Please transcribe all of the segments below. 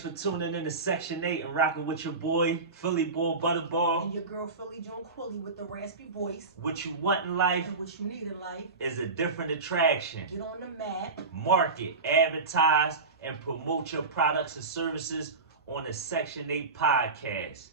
Thanks for tuning in to Section 8 and rocking with your boy, Philly Boy Butterball. And your girl, Philly Joan Quilly with the raspy voice. What you want in life and what you need in life is a different attraction. Get on the map. Market, advertise, and promote your products and services on the Section 8 podcast.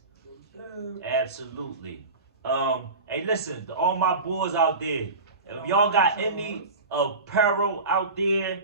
Absolutely. Hey, listen, to all my boys out there, if y'all got any apparel out there,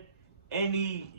any,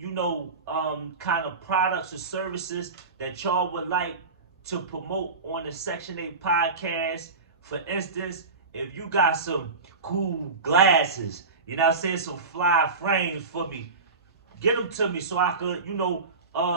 kind of products or services that y'all would like to promote on the Section 8 podcast, for instance, if you got some cool glasses, you know what I'm saying, some fly frames for me, get them to me so I could,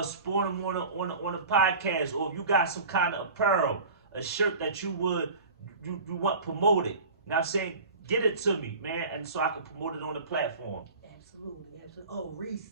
sport them on a podcast. Or if you got some kind of apparel, a shirt that you want promoted, you know what I'm saying, get it to me, man, and so I can promote it on the platform. Absolutely. Oh, Reese,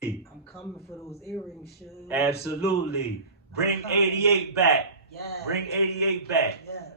I'm coming for those earrings, shoes. Absolutely. Bring 88 back. Yes. Bring 88 back. Yes.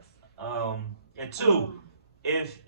And two, if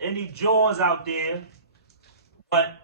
any Jones out there, but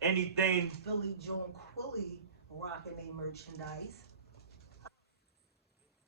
anything, Philly Joan Quilly rocking a merchandise.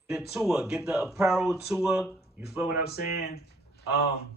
The tour, get the apparel tour. You feel what I'm saying? I'm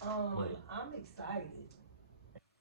excited.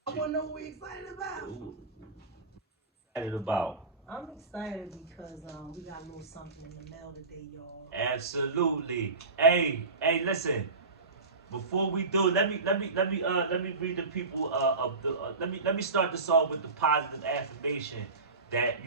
I want to know what we're excited about. Excited about? I'm excited because we got a little something in the mail today, y'all. Absolutely. Hey, listen. Before we do, let me read the people let me start this off with the positive affirmation that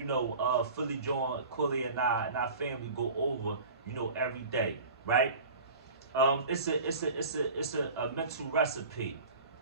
Philly Joan Quilly and our family go over every day, right? It's a mental recipe,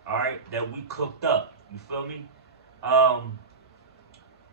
all right, that we cooked up. You feel me?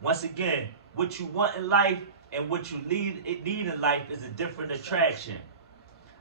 Once again, what you want in life and what you need in life is a different attraction.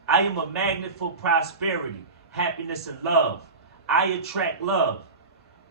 I am a magnet for prosperity, happiness, and love. I attract love.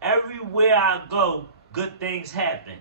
Everywhere I go, good things happen.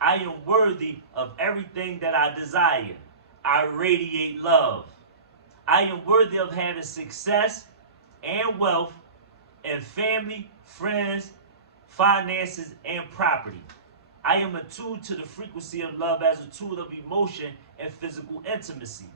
I am worthy of everything that I desire. I radiate love. I am worthy of having success and wealth and family, friends, finances, and property. I am attuned to the frequency of love as a tool of emotion and physical intimacy.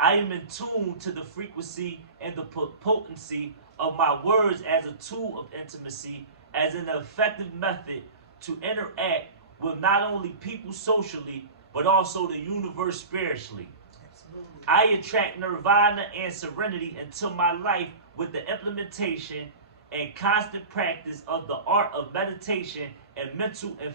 I am in tune to the frequency and the potency of my words as a tool of intimacy, as an effective method to interact with not only people socially, but also the universe spiritually. Absolutely. I attract nirvana and serenity into my life with the implementation and constant practice of the art of meditation and mental and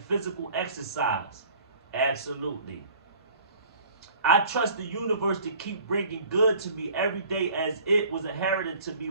physical exercise. Absolutely. I trust the universe to keep bringing good to me every day as it was inherited to me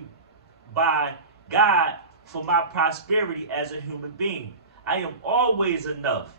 by God for my prosperity as a human being. I am always enough.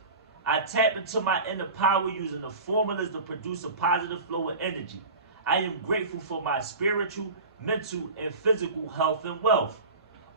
I tap into my inner power using the formulas to produce a positive flow of energy. I am grateful for my spiritual, mental, and physical health and wealth.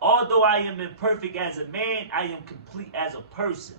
Although I am imperfect as a man, I am complete as a person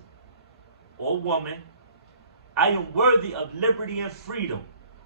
or woman. I am worthy of liberty and freedom.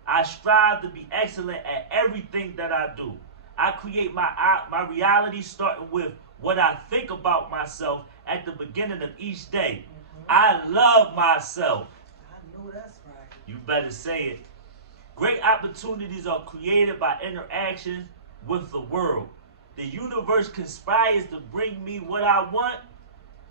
I strive to be excellent at everything that I do. I create my reality starting with what I think about myself at the beginning of each day. I love myself. I know that's right. You better say it. Great opportunities are created by interactions with the world. The universe conspires to bring me what I want,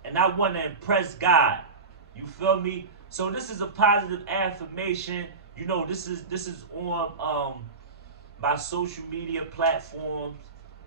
and I want to impress God. You feel me? So this is a positive affirmation. This is on my social media platforms.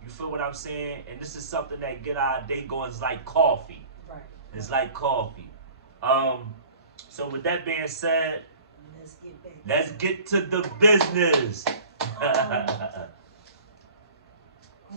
You feel what I'm saying? And this is something that get our day going. It's like coffee. Right. It's like coffee. So with that being said, let's get to the business. I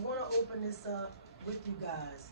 want to open this up with you guys.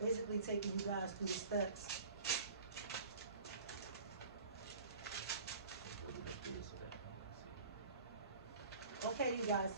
Basically taking you guys through the steps. Okay, you guys,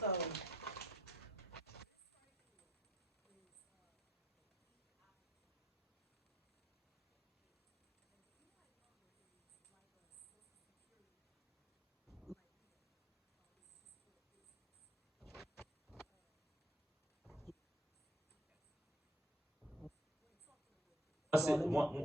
so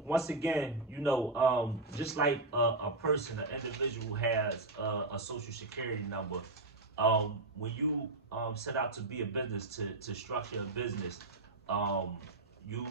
Once again, just like a person, an individual has a social security number. When you set out to be a business, to structure a business, um, you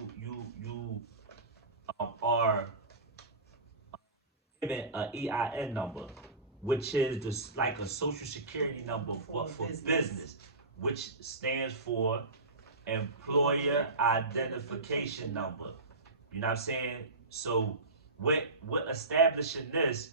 are given an EIN number, which is like a social security number, but for business, which stands for employer identification number. You know what I'm saying? So what establishing this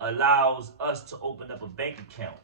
allows us to open up a bank account.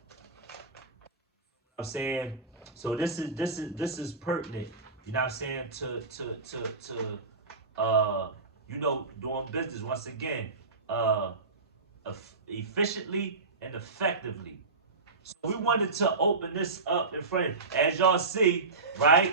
I'm saying, so this is pertinent. You know what I'm saying, to doing business once again, uh efficiently and effectively. So we wanted to open this up in front of, as y'all see, right?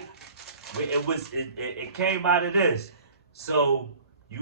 It came out of this. So we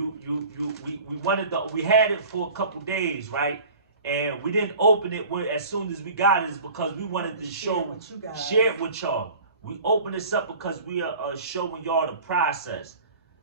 wanted to, we had it for a couple days, right? And we didn't open it as soon as we got it, is because we wanted to share it with y'all. We opened this up because we are showing y'all the process.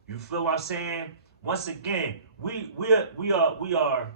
You feel what I'm saying? Once again, we are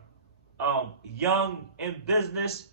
young in business,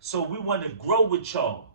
so we want to grow with y'all.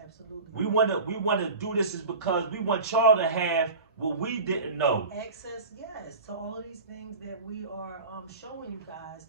Absolutely. We want to do this is because we want y'all to have what we didn't know. Access, yes, to all of these things that we are showing you guys.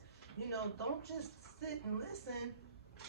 Don't just sit and listen.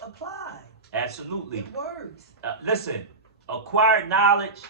Apply. Absolutely. It works. Listen, acquired knowledge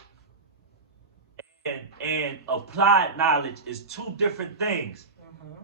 and applied knowledge is two different things.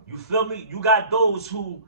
You feel me? You got those who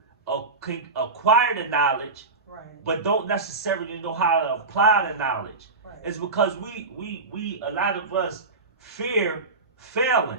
can acquire the knowledge, right, but don't necessarily know how to apply the knowledge. Right. It's because we a lot of us fear failing,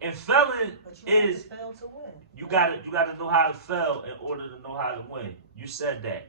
and failing is fail to win. You gotta know how to fail in order to know how to win. You said that.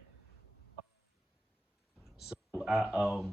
So I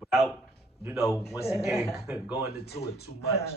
without once again going into it too much.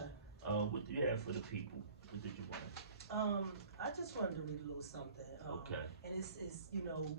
What do you have for the people? What did you want? I just wanted to read a little something. Okay. And it's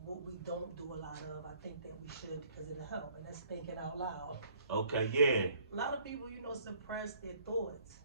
what we don't do a lot of. I think that we should, because it'll help, and that's thinking out loud. Okay, yeah. A lot of people, suppress their thoughts,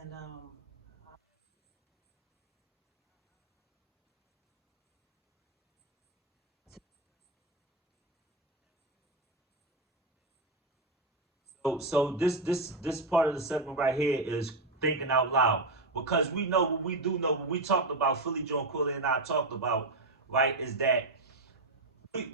and So this part of the segment right here is thinking out loud, because we know what we do know. What we talked about, Philly John Quilly and I talked about, right, is that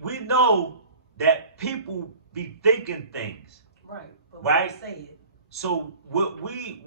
we know that people be thinking things, right, but right? we say it. So what we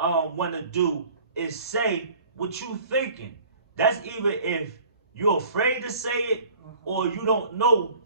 want to do is say what you thinking. That's even if you're afraid to say it, or you don't know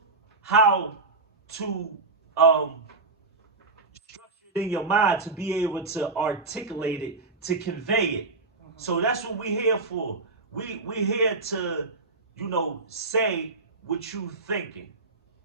how to structure it in your mind to be able to articulate it, to convey it. So that's what we're here for. We here to say what you thinking.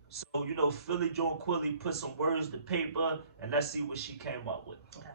So Philly Joan Quilly put some words to paper, and let's see what she came up with. Okay.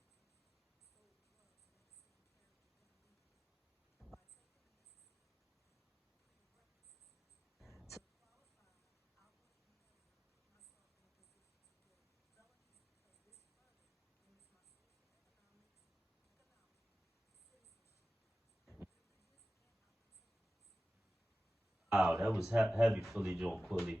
Wow, that was heavy, Philly Joan Quilly.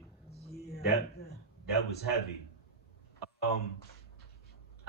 Yeah. That was heavy. Um,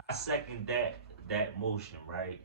I second that motion, right?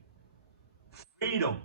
Freedom,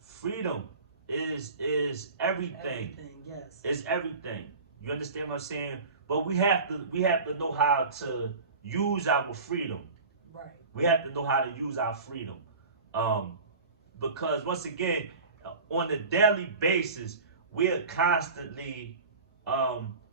freedom is everything. Everything, yes. It's everything. You understand what I'm saying? But we have to know how to use our freedom. Right. We have to know how to use our freedom. Um, because once again, on a daily basis, we're constantly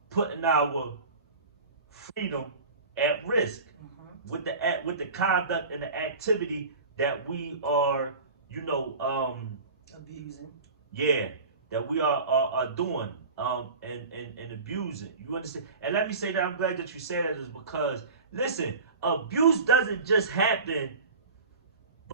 putting our freedom at risk with the conduct and the activity that we are, Abusing. yeah, that we are doing and abusing. You understand? And let me say that I'm glad that you said that is because listen, abuse doesn't just happen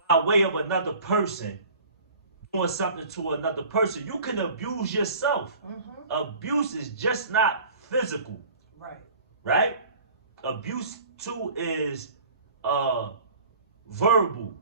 by way of another person doing something to another person. You can abuse yourself. Abuse is just not physical. Right. Right? Abuse too is verbal.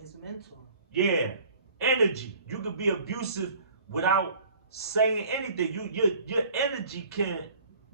It's mental. Yeah. Energy. You can be abusive without saying anything. Your energy can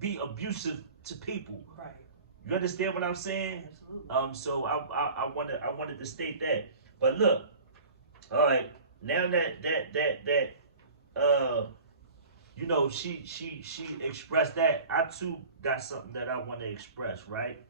be abusive to people. Right. You understand what I'm saying? Absolutely. So I wanted to state that. But look, all right, now that she expressed that, I too got something that I want to express, right?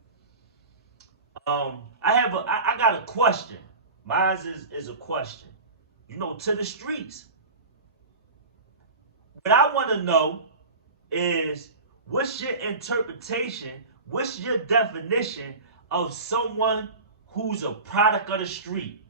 I got a question. Mine is a question. To the streets. What I want to know is what's your interpretation, what's your definition of someone who's a product of the street?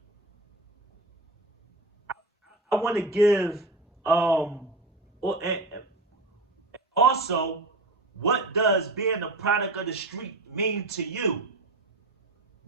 I want to give and also, what does being a product of the street mean to you?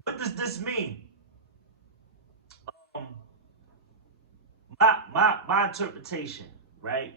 What does this mean? Um, my interpretation, right?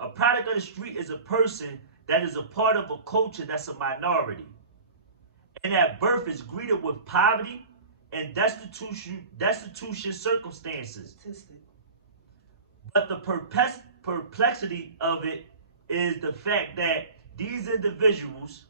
A product of the street is a person that is a part of a culture that's a minority, and at birth is greeted with poverty and destitution circumstances. Statistic. But the perplexity of it is the fact that these individuals,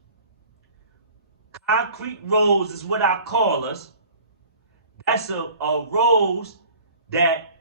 concrete roles is what I call us. That's a roles that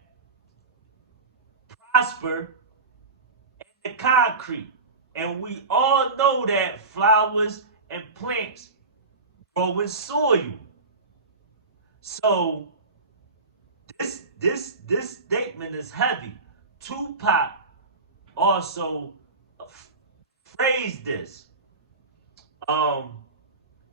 prosper in the concrete. And we all know that flowers and plants grow in soil. So this statement is heavy. Tupac also phrased this.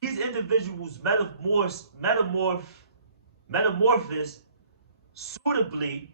These individuals metamorphose suitably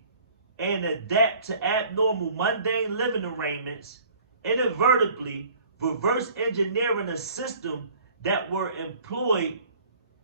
and adapt to abnormal mundane living arrangements, inadvertently reverse engineering a system that were employed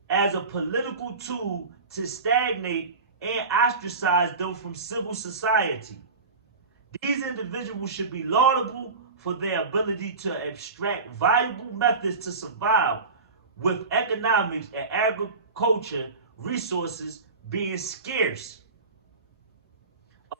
as a political tool to stagnate and ostracize them from civil society. These individuals should be laudable for their ability to abstract valuable methods to survive, with economics and agriculture resources being scarce.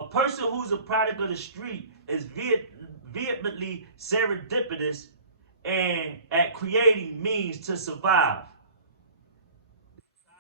A person who's a product of the street is vehemently serendipitous and at creating means to survive.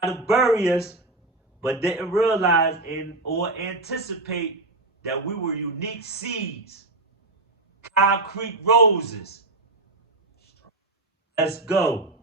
To bury us, but didn't realize or anticipate that we were unique seeds, concrete roses. Let's go.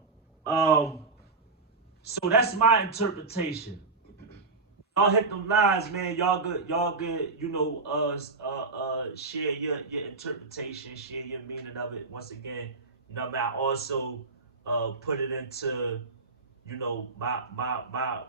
So that's my interpretation. Y'all hit them lines, man. Y'all good, share your interpretation, share your meaning of it. Once again, I also put it into my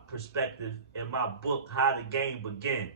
perspective in my book, How the Game Begin.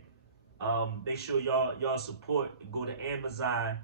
Make sure y'all support. Go to Amazon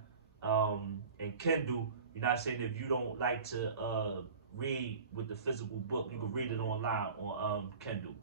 and Kindle. If you don't like to read with the physical book, you can read it online on Kindle.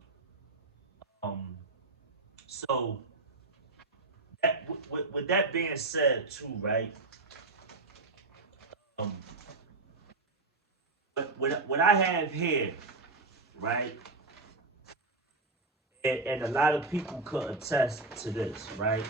So with that being said, too, right? What I have here, right? And a lot of people could attest to this, right?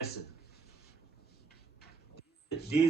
Listen. These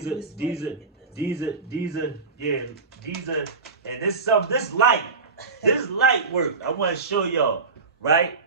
are, and this light work. I want to show y'all, right?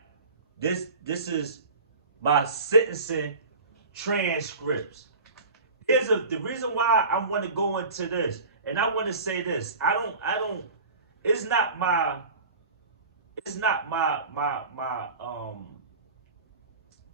This is my sentencing transcripts. The reason why I want to go into this, and I want to say this. I don't. It's not my. It's not my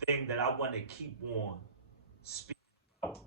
thing that I want to keep on speaking about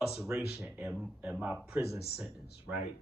incarceration and my prison sentence, right?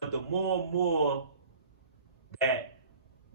But the more and more that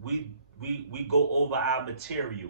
we go over our material,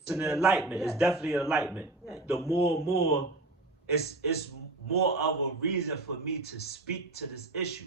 it's an enlightenment. It's definitely an enlightenment. The more and more, it's more of a reason for me to speak to this issue,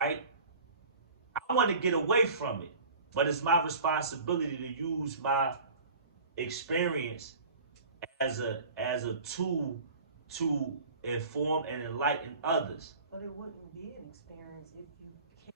right? I want to get away from it, but it's my responsibility to use my experience as a tool to inform and enlighten others. But it wouldn't be an experience if you can't.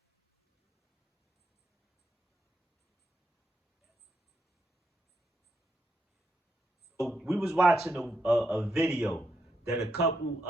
So we was watching a video that a couple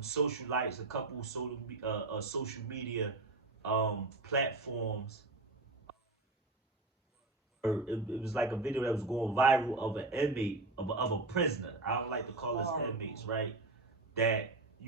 socialites, a couple social media platforms, or it was like a video that was going viral of an inmate of a prisoner. I don't like to call us inmates, right? That a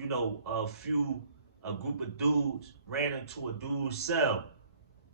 group of dudes ran into a dude's cell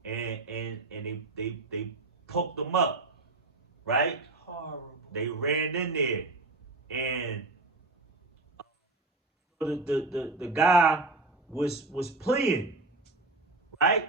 and they poked him up, right? Horrible. They ran in there and the guy was playing, right?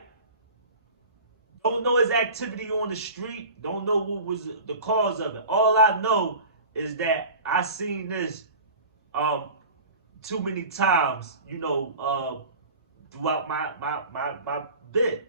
Don't know his activity on the street. Don't know what was the cause of it. All I know is that I seen this too many times, throughout my bit.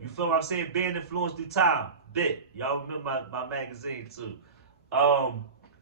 You feel what I'm saying? Being influenced through time. Bit. Y'all remember my magazine too.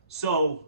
So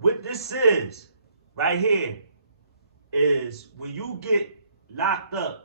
what this is right here is when you get locked up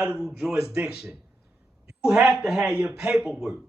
in federal jurisdiction, you have to have your paperwork.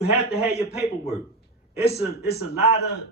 You have to have your paperwork. It's a lot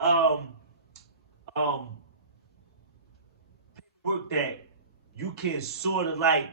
of um work that you can sort of like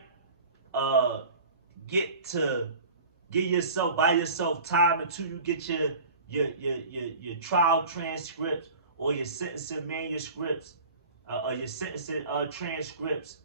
get to give yourself buy yourself time until you get your trial transcripts or your sentencing manuscripts or your sentencing transcripts.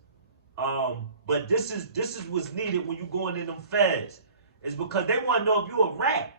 But this is what's needed when you going in them feds. It's because they want to know if you a rat.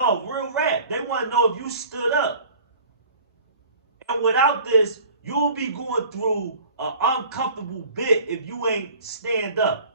No, real rat. They want to know if you stood up. And without this, you'll be going through an uncomfortable bit if you ain't stand up.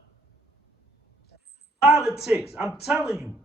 Politics, I'm telling you.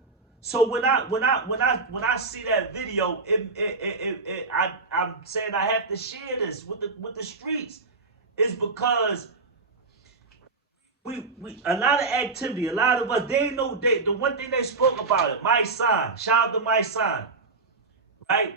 So when I see that video, I'm saying I have to share this with the streets. Is because we a lot of activity, a lot of us, they know the one thing they spoke about it, my son. Shout out to my son. Right?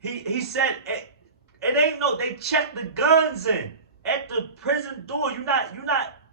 He said it ain't no, they check the guns in at the prison door. You're not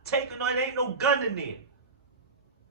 taking no, it ain't no gun in there.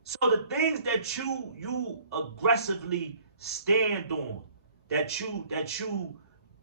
So the things that you aggressively stand on, that you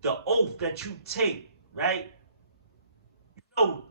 the oath that you take, right? You know,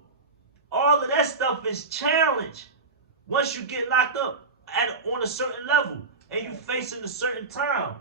all of that stuff is challenged once you get locked up on a certain level and you facing a certain time.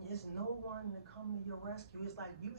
And there's no one to come to your rescue. It's like you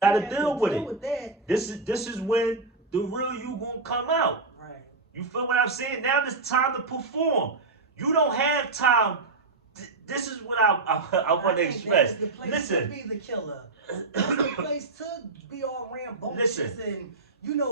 have to deal with it. That. This is when the real you gonna come out. Right. You feel what I'm saying? Now it's time to perform. You don't have time. This is what I want to express. The place Listen. To be the killer. That's the place to be all rambunctious and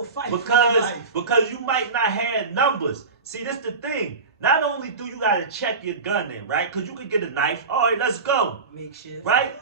fight for your life. Because you might not have numbers. See, this the thing. Not only do you gotta check your gun in, right? Because you could get a knife. All right, let's go. Makeshift. Right?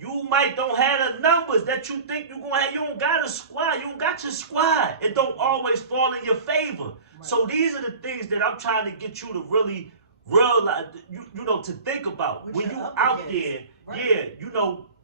You might don't have the numbers that you think you're gonna have. You don't got a squad. You don't got your squad. It don't always fall in your favor. Right. So these are the things that I'm trying to get you to really realize, to think about when you out there, right.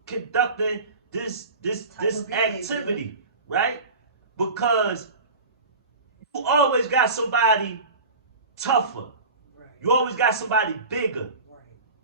Conducting this activity, right? Because you always got somebody tougher. Right. You always got somebody bigger.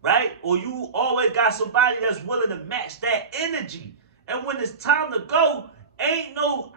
Right? Or you always got somebody that's willing to match that energy. And when it's time to go, ain't no,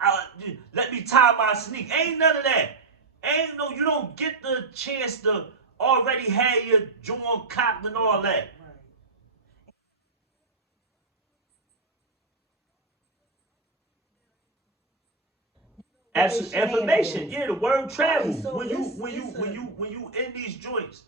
let me tie my sneak. Ain't none of that. Ain't no, you don't get the chance to already have your joint cocked and all that. Absolute information. Yeah, the word travel. Right, so When you in these joints,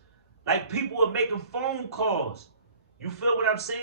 like people are making phone calls. You feel what I'm saying?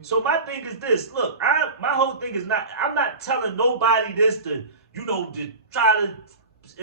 So my thing is this. Look, my whole thing is not. I'm not telling nobody this to to try to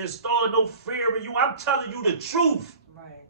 install no fear in you. I'm telling you the truth. Right.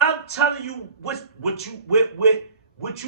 I'm telling you what you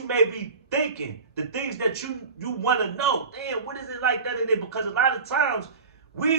may be thinking, the things that you want to know. Damn, what is it like that in there? Because a lot of times we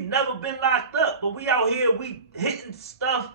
never been locked up, but we out here we hitting stuff,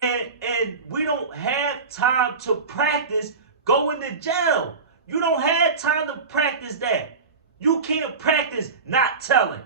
and we don't have time to practice going to jail. You don't have time to practice that. You can't practice not telling.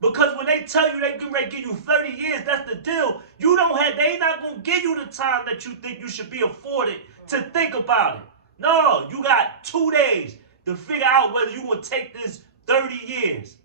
Because when they tell you they can give you 30 years, that's the deal. You don't have, they not gonna give you the time that you think you should be afforded to think about it. No, you got 2 days to figure out whether you gonna take this 30 years.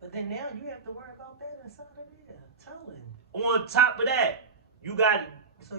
But then now you have to worry about that inside of there, telling. On top of that, you got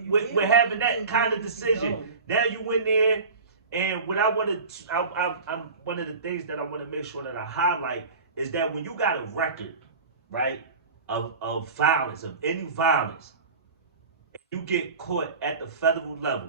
we're having that kind of decision. Now you in there, and what I want to, I'm one of the things that I want to make sure that I highlight is that when you got a record, right, of violence, of any violence, you get caught at the federal level,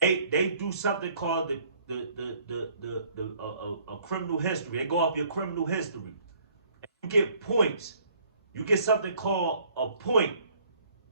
they do something called a criminal history. They go off your criminal history. You get points. You get something called a point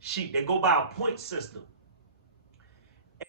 sheet. They go by a point system.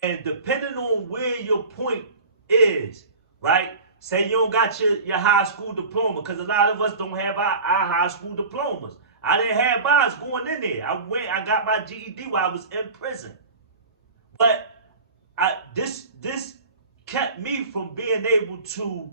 And depending on where your point is, right? Say you don't got your high school diploma, because a lot of us don't have our high school diplomas. I didn't have mine going in there. I got my GED while I was in prison. But this kept me from being able to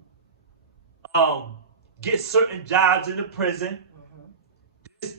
get certain jobs in the prison.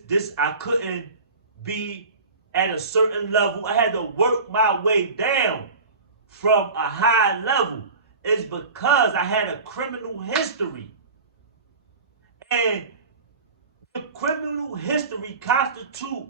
This I couldn't be at a certain level. I had to work my way down from a high level. It's because I had a criminal history. And the criminal history constitute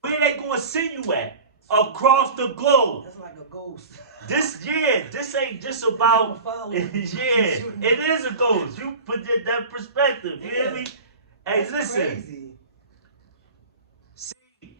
where they gonna send you at across the globe. That's like a ghost. This ain't just about it is a ghost. You put that perspective, you hear me? Hey, listen. Crazy. See,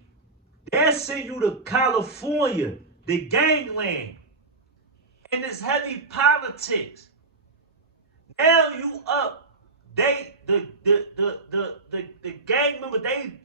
they'll send you to California, the gangland. And it's heavy politics. Now you up. The gang member, they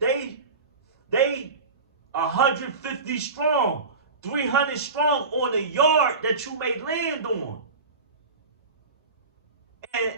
150 strong, 300 strong on the yard that you may land on.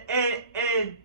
And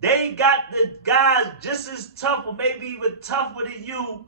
they got the guys just as tough or maybe even tougher than you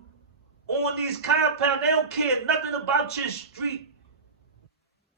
on these compounds. They don't care nothing about your street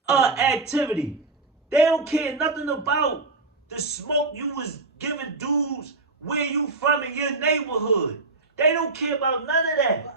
activity. They don't care nothing about the smoke you was giving dudes where you from in your neighborhood. They don't care about none of that. But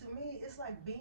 to me, it's like being,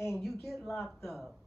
and you get locked up.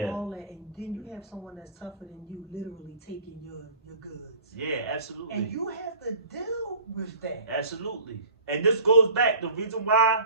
Yeah. All that, and then you have someone that's tougher than you literally taking your goods. Yeah, absolutely. And you have to deal with that. Absolutely. And this goes back, the reason why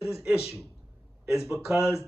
this issue is because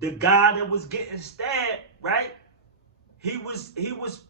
the guy that was getting stabbed, right? He was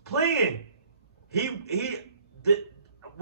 playing. We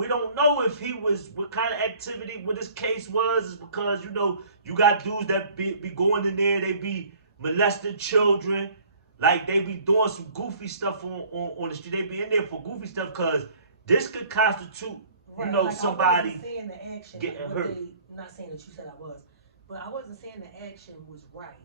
don't know if he was, what kind of activity, what his case was, is because, you got dudes that be going in there, they be molesting children, like they be doing some goofy stuff on the street. They be in there for goofy stuff, because this could constitute, Like somebody I wasn't saying the action, getting like hurt. Not saying that you said I was, but I wasn't saying the action was right.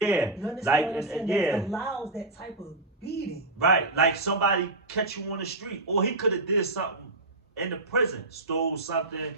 Yeah, You understand like what I'm saying? yeah, That allows that type of beating. right. Like somebody catch you on the street, or he could have did something in the prison, stole something,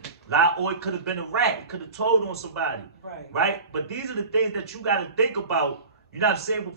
or it could have been a rat. It could have told on somebody. Right. But these are the things that you got to think about. You know what I'm saying?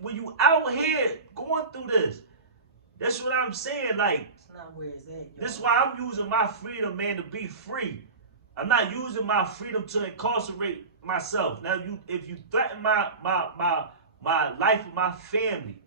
When you out here going through this, that's what I'm saying. Like, It's not where it's at. This is why I'm using my freedom, man, to be free. I'm not using my freedom to incarcerate myself. Now, if you threaten my life or my family,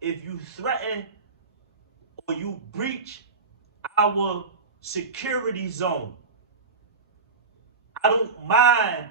if you threaten or you breach our security zone, I don't mind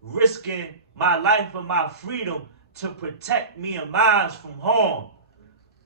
risking my life and my freedom to protect me and mine from harm.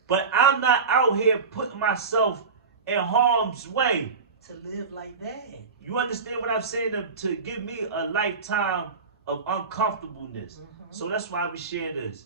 But I'm not out here putting myself in harm's way. To live like that. You understand what I'm saying? To give me a lifetime of uncomfortableness. So that's why we share this.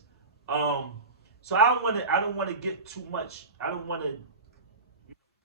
So I don't want to get too much. I don't want to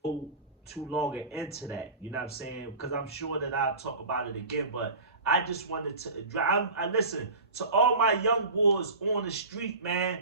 go too long into that. You know what I'm saying? Because I'm sure that I'll talk about it again. But I just wanted to I listen to all my young boys on the street, man.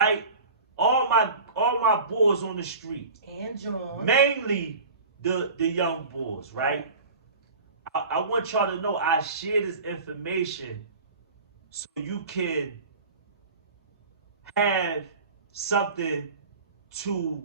Right? All my boys on the street. And John. Mainly the young boys, right? I want y'all to know I share this information so you can have something to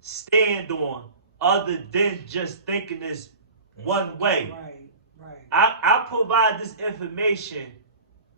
stand on other than just thinking this one way. Right. I provide this information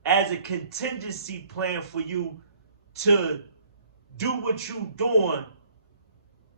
as a contingency plan for you to do what you doing,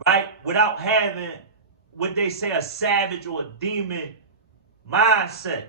right? Without having what they say a savage or a demon mindset.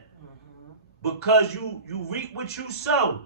Because you reap what you sow.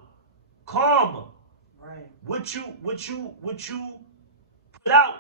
Karma. Right. What you put out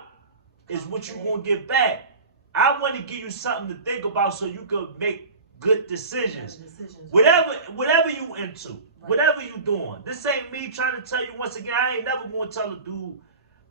is what you gonna get back. I want to give you something to think about so you can make good decisions. Whatever you into. Right. Whatever you doing. This ain't me trying to tell you once again. I ain't never gonna tell a dude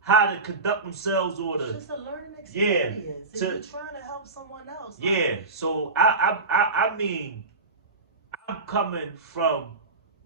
how to conduct themselves or to. It's just a learning experience. Yeah. You're trying to help someone else. Yeah. Like, so I mean, I'm coming from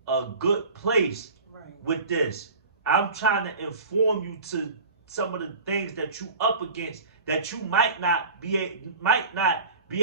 a good place with this. I'm trying to inform you to some of the things that you up against that you might not be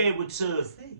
able to see.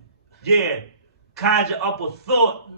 Conjure up a thought.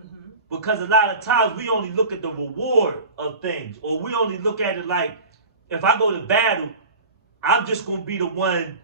Because a lot of times we only look at the reward of things, or we only look at it like, if I go to battle, I'm just gonna be the one,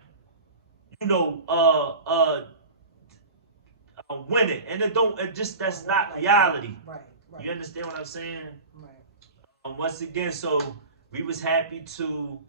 winning, and that's not reality. Right. You understand what I'm saying? Right. Once again, so we was happy to,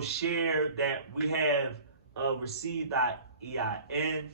share that we have received our EIN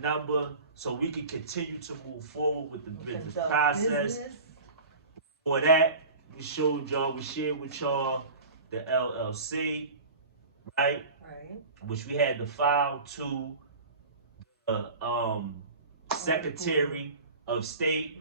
number, so we can continue to move forward with the business process. For that, we shared with y'all the LLC, right? Which we had to file to the Secretary of State.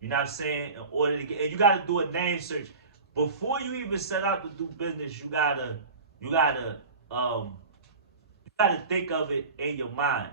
You know what I'm saying? In order to get, and you got to do a name search before you even set out to do business. You gotta think of it in your mind.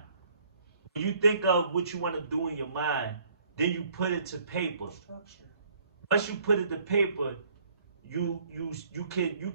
When you think of what you want to do in your mind, then you put it to paper. Once you put it to paper, you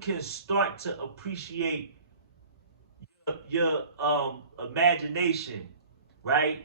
can start to appreciate your imagination, right?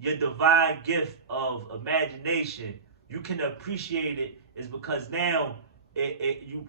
Your divine gift of imagination. You can appreciate it is because now you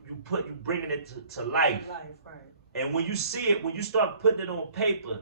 bringing it to life. And when you see it, when you start putting it on paper,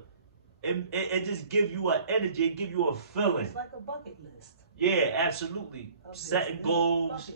it just gives you an energy, it gives you a feeling. It's like a bucket list. Yeah, absolutely. Setting goals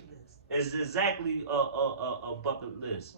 is exactly a bucket list.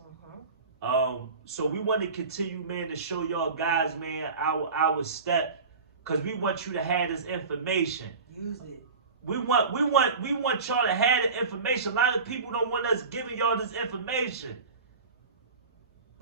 So we want to continue, man, to show y'all guys, man, our step, because we want you to have this information. Use it. We want y'all to have the information. A lot of people don't want us giving y'all this information.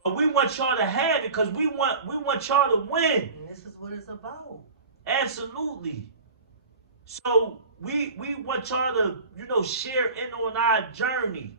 But we want y'all to have it because we want y'all to win. And this is what it's about. Absolutely. So we want y'all to, share in on our journey.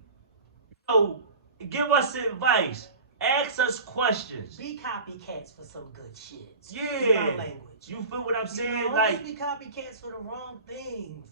Give us advice. Ask us questions. Be copycats for some good shit. Yeah. My language. You feel what I'm saying? Don't just be copycats for the wrong thing.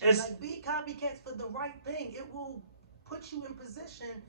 Fashion. Be copycats for the right thing. It will put you in position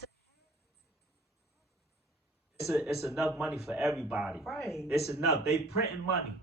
to. It's enough money for everybody. Right. It's enough. They printing money.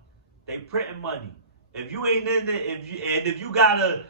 If you ain't in there, if you got a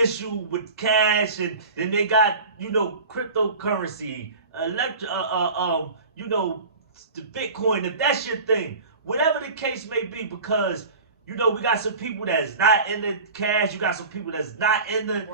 issue with cash, and then they got cryptocurrency, the Bitcoin, if that's your thing, whatever the case may be, because you know we got some people that's not in the cash, you got some people that's not in the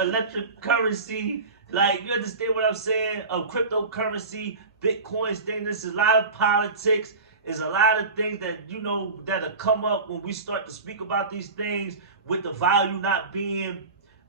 electric currency. Like, you understand what I'm saying? Of cryptocurrency, Bitcoin thing. This is a lot of politics. There's a lot of things that you know that'll come up when we start to speak about these things, with the value not being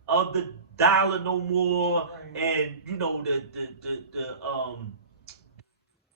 of the dollar no more, right. And you know the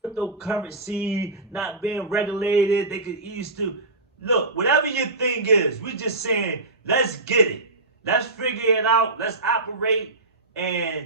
cryptocurrency not being regulated. They could ease to look, whatever your thing is, we just saying let's get it, let's figure it out, let's operate, and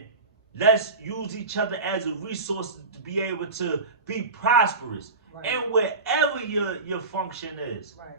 let's use each other as a resource to be able to be prosperous, right. And wherever your function is, right.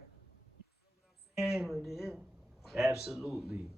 And absolutely.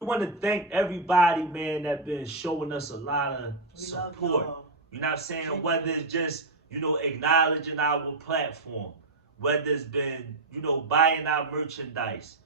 We want to thank everybody, man, that been showing us a lot of support. You know what I'm saying? Whether it's just, you know, acknowledging our platform, whether it's been, you know, buying our merchandise,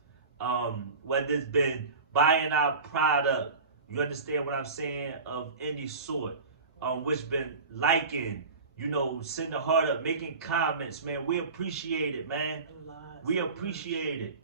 whether it's been buying our product, you understand what I'm saying, of any sort, which been liking, you know, sending a heart up, making comments, man. We appreciate it, man. We appreciate it.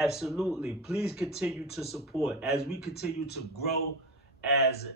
Absolutely. Please continue to support as we continue to grow as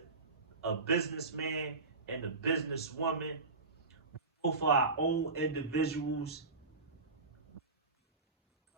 a businessman and a businesswoman, both for our own individuals,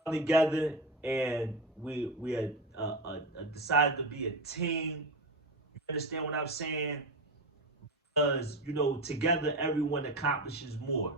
come together, and we are decided to be a team. You understand what I'm saying? Because, you know, together everyone accomplishes more.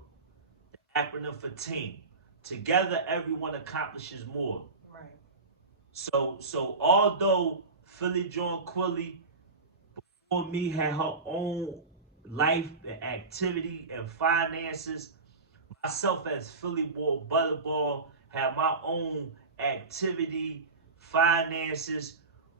The acronym for team. Together everyone accomplishes more. Right. So although Philly John Quilly before me had her own life and activity and finances, myself as Philly Boy Butterball had my own activity, finances.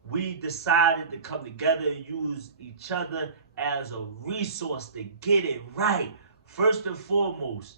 We decided to come together and use each other as a resource to get it right. First and foremost,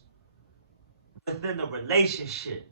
within the relationship.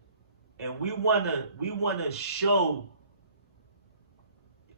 And we wanna show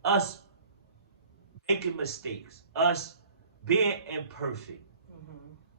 us making mistakes, us being imperfect.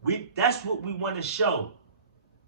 Mm-hmm. That's what we want to show.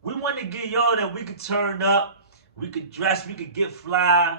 We want to get y'all that we could turn up, we could dress, we could get fly.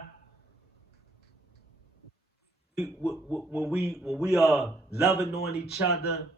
When we are loving on each other,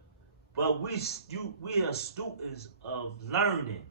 but we are students of learning.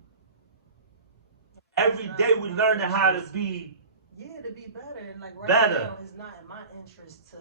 Every day we learning how to be. Yeah, to be better. And like right better. Now, it's not in my interest to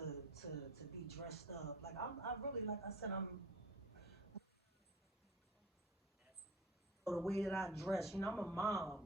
be dressed up. Like I really, like I said, I'm the way that I dress. You know, I'm a mom.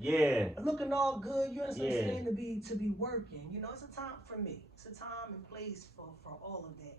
Yeah. Looking all good, you know what I'm saying? To be working. You know, it's a time for me. It's a time and place for all of that.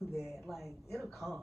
And that, like, it'll come.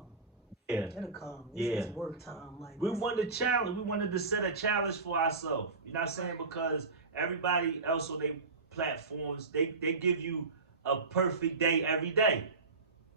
Yeah. It'll come. It's work time. Like we wanted to challenge. We wanted to set a challenge for ourselves. You know what I'm saying? Because everybody else on their platforms, they give you a perfect day every day.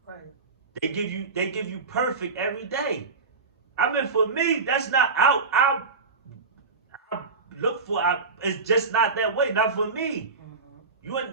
Right. They give you perfect every day. I mean, for me, that's not I look for. It's just not that way. Not for me. Mm-hmm. You and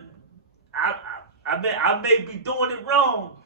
I may be doing it wrong,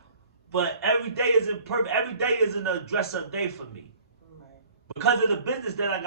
but every day isn't perfect. Every day isn't a dress up day for me. Right. Because of the business that I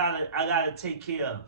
gotta take care of.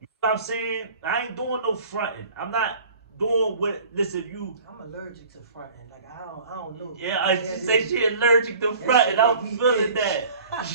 You know what I'm saying? I ain't doing no fronting. I'm not doing what. Listen, I'm allergic to fronting. Like I don't know. Yeah, she say she allergic to fronting. I'm feeling that.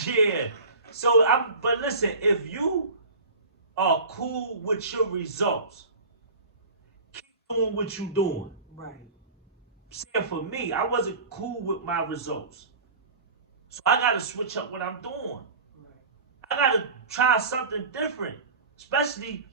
Yeah. So but listen, if you are cool with your results, keep doing what you doing. Right. Saying for me, I wasn't cool with my results. So I gotta switch up what I'm doing. Right. I gotta try something different. Especially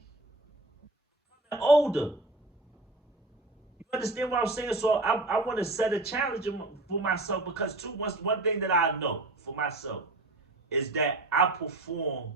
older. You understand what I'm saying? So I want to set a challenge for myself, because one thing that I know for myself is that I perform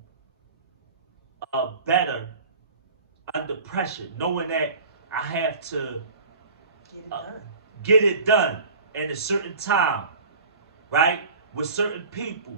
better under pressure, knowing that I have to get it done in a certain time, right? With certain people,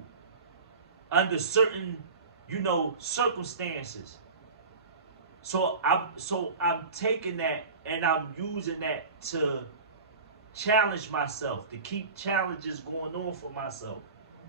under certain, circumstances. So I'm taking that and I'm using that to challenge myself, to keep challenges going on for myself,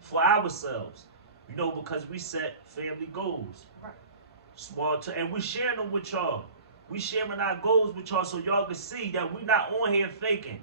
for ourselves. Because we set family goals. Right. And we sharing them with y'all. We sharing our goals with y'all so y'all can see that we not on here faking.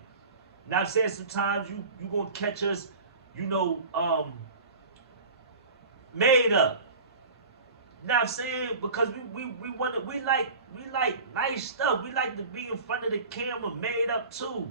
Now I'm saying sometimes you gonna catch us, made up. You know what I'm saying? Because we like nice stuff. We like to be in front of the camera made up too.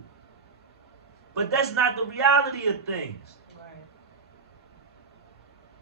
But that's not the reality of things. Right.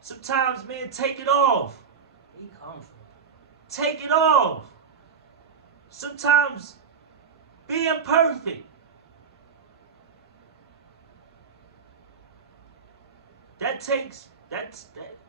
Sometimes, man, take it off. Be comfortable. Take it off. Sometimes be imperfect.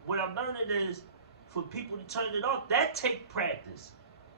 What I'm learning is for people to turn it off, that take practice.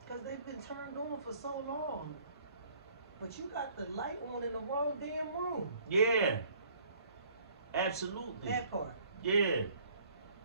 Because they've been turned on for so long. But you got the light on in the wrong damn room. Yeah. Absolutely. That part. Yeah.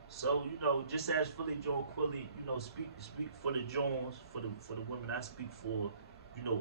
So, just as Philly Joe Quilly, speak for the Jones, for the women I speak for,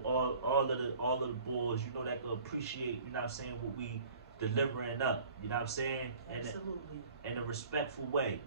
all of the boys, that can appreciate, what I'm saying, what we delivering up, what I'm saying? Absolutely. In a respectful way.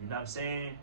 You know what I'm saying?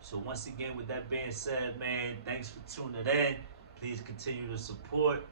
So once again, with that being said, man, thanks for tuning in. Please continue to support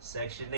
Section